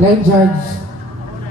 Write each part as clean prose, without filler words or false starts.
Line judge.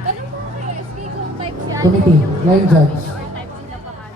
Tanong mo kay SK kung type si ano. Committee. Line judge. Or type sila pa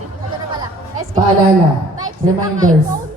Ito na pala. SK. Paalala. Type sila Reminders. iPhone.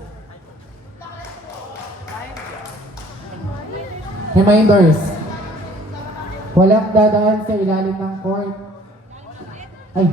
Reminders. Walang dadaan sa ilalim ng court. Ay,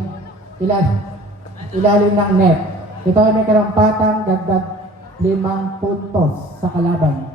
ilalim ng net. Ito ay may karampatang dagdag 5 puntos sa kalaban.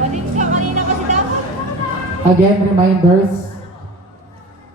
Balik ka kanina kasi dapat. Again, reminders.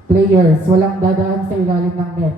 Players, walang dadaan sa ilalim ng net.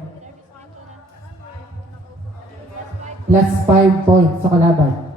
Plus 5 points sa kalaban.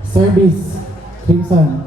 Service, Crimson.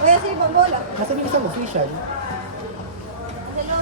Kuya, sa ibang bola. Nasa din isang official. Hello,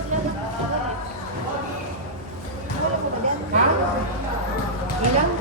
Ilang?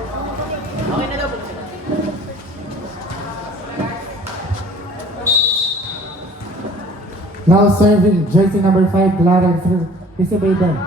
Now serving jersey number 5, Clarence Recibaden.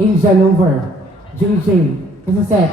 Angel over. JJ. Is a set.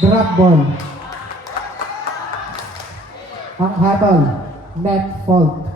Drop ball. Ang habal. Net fault.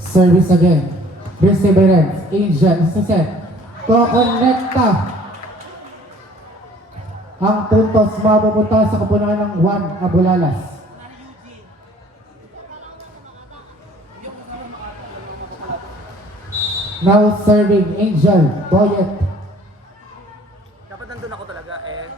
Service again. Perseverance. Angel. Is a set. Kokonekta. Ang puntos mapupunta sa kapunan ng Juan Abulalas. Now serving Angel Boyet. Dapat nandun ako talaga eh.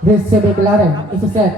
Receive Claren. It's a set.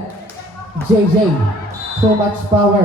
JJ. Too much power.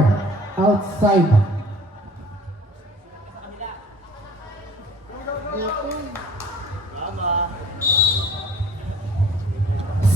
Outside.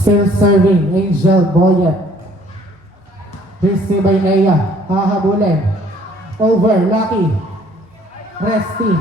Still serving Angel Boyet. Receive by Nea. Hahabulin. Over. Lucky. Resty.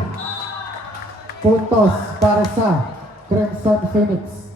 Puntos para sa Crimson Phoenix.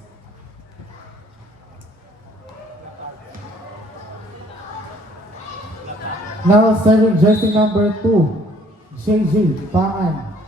Now serving jersey number 2, JJ Pangan.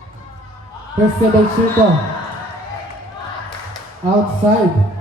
Receive Chico. Outside.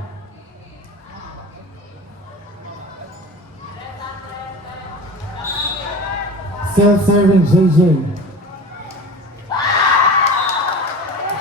Still serving JJ.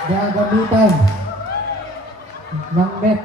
Gagamitan ng net.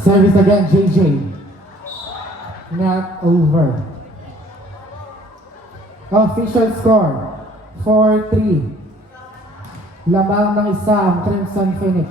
Service again, JJ. Not over. Official score, 4-3. Lamang ng isa ang Crimson Phoenix.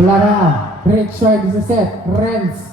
Clara, Richard is a set. Renz,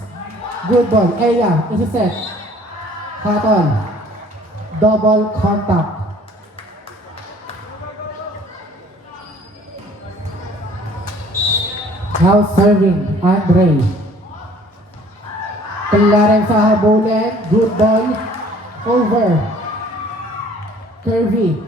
good ball. Eya is a set. Hatol, double contact. Now serving Andre. Clarence sa habulin. Good ball. Over. Curvy.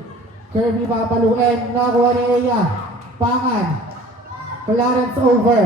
Curvy papaluin. Nakuha ni Eya. Pangan. Clarence over.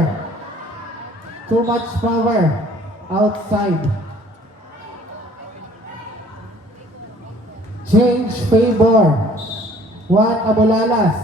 Too much power. Outside. Change favor. Juan Abulalas.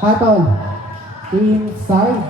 Hatol. Inside.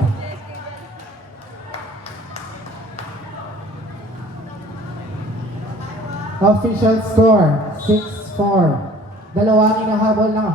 Official score, 6-4. Dalawang inahabol ng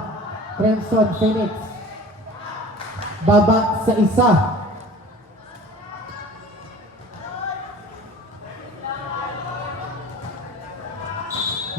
Crimson Phoenix. Babak sa isa.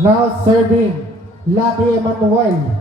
Now serving, Lucky Emmanuel.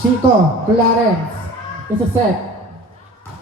Chico Clarence Isa set.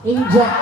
Inject.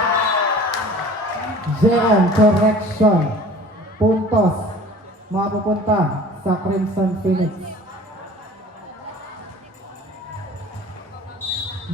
JM, correction. Puntos. Mapupunta sa Crimson Phoenix.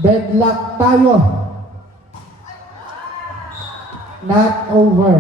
Deadlock tayo. Not over.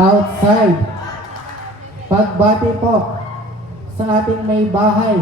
Outside. Pagbati po sa ating may bahay.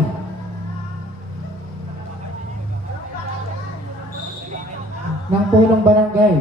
Ng punong barangay.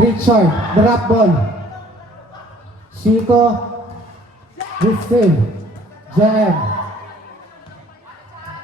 Richard, drop ball. Chico, receive. Jam.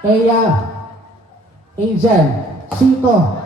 Eya, Angel, Chico.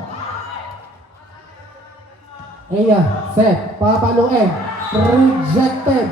Eya, set, papaluin. Rejected.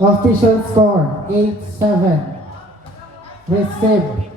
Official score 8-7. Received.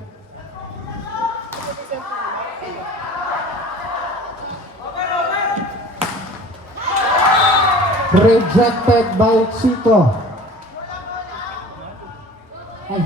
Rejected by Chico. Ay.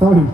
Sorry.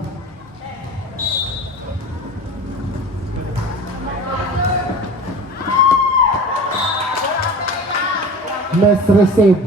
Let's receive.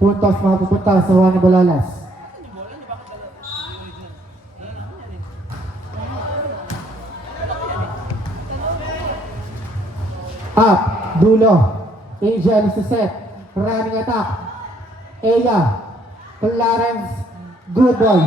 Puntos mapupunta sa Juan Bulalas. Up, dulo. Angel is set. Running attack. Eya. Clarence. Good ball.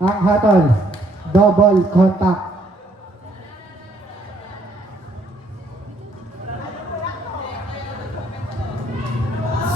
Ang hatol. Double contact.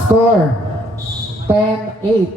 Score 10-8.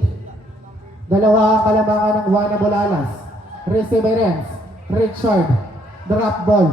Dalawa ang kalamangan ng Juan Bulalas. Receive Renz. Richard. Drop ball.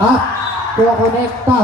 At kukonekta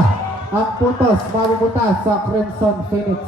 ang puntos mapupunta sa Crimson Phoenix.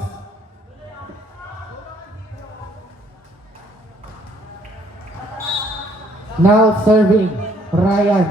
Now serving Ryan.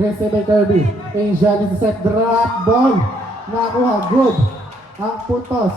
Receive by Kirby. Angel is set. Drop ball. Nakuha. Good. Ang puntos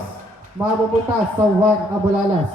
mapupunta sa Juan Bulalas.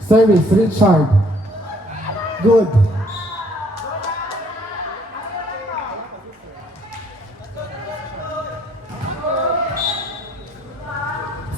Service, Richard. Good.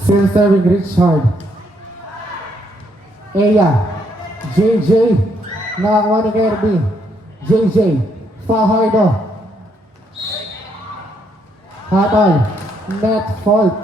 Still serving Richard. Eya. JJ. Nakakuha ni Kirby. JJ. Fajardo. Hatol. Net fault.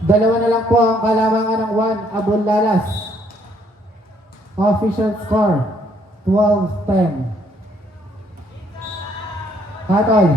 Dalawa na lang po ang kalamangan ng Juan Bulalas. Official score 12-10. Hatol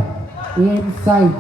inside.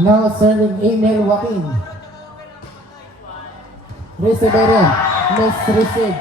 Now serving Emil Joaquin. Receive rin. Miss receive.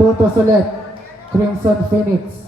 Puntos ulit. Crimson Phoenix.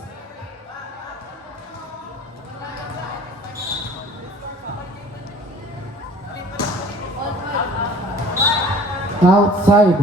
Outside.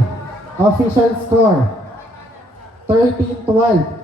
Official score 13-12.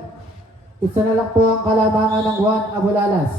Isa na lang po ang kalamangan ng Juan Bulalas.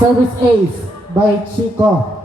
Service ace by Chico.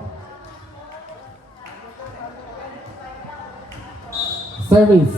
Service.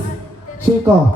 Chico.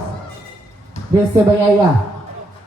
Receive by Aya.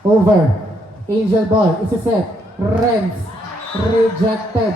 Over. Angel ball. Isa set. Renz. Rejected.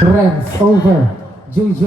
Renz. Over. JJ.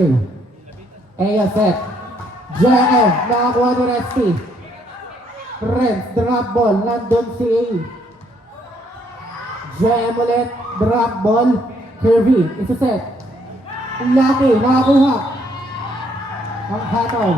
Aya set. JM. Nakakuha ni Resty. Renz, drop ball, nandun si A. JM ulit, drop ball, Kirby, isa set. Lucky, nakakuha. Ang hatol.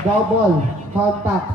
Double, contact.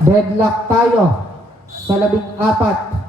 Deadlock tayo sa 14.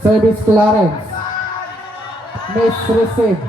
Service Clarence. Miss receive.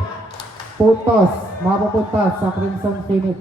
Putos. Mapupunta sa Crimson Phoenix.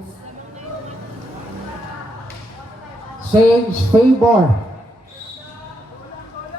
Change favor.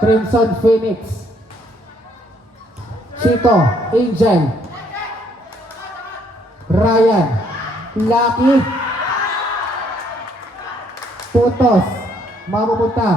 Crimson Phoenix. Chito. Angel. Ryan. Lucky. Putos. Mapupunta.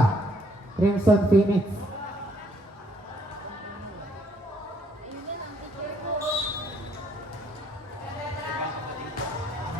Crimson Phoenix.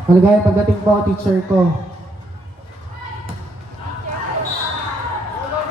Maligayang pagdating po, teacher ko.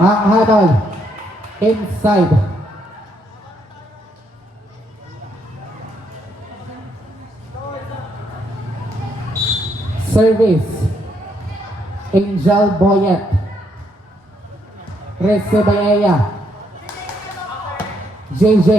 Ang hadol. Inside. Service. Angel Boyet. Receive by Aya. JJ.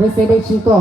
Receive by Chico.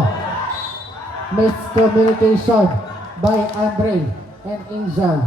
Miscommunication by Andre and Angel.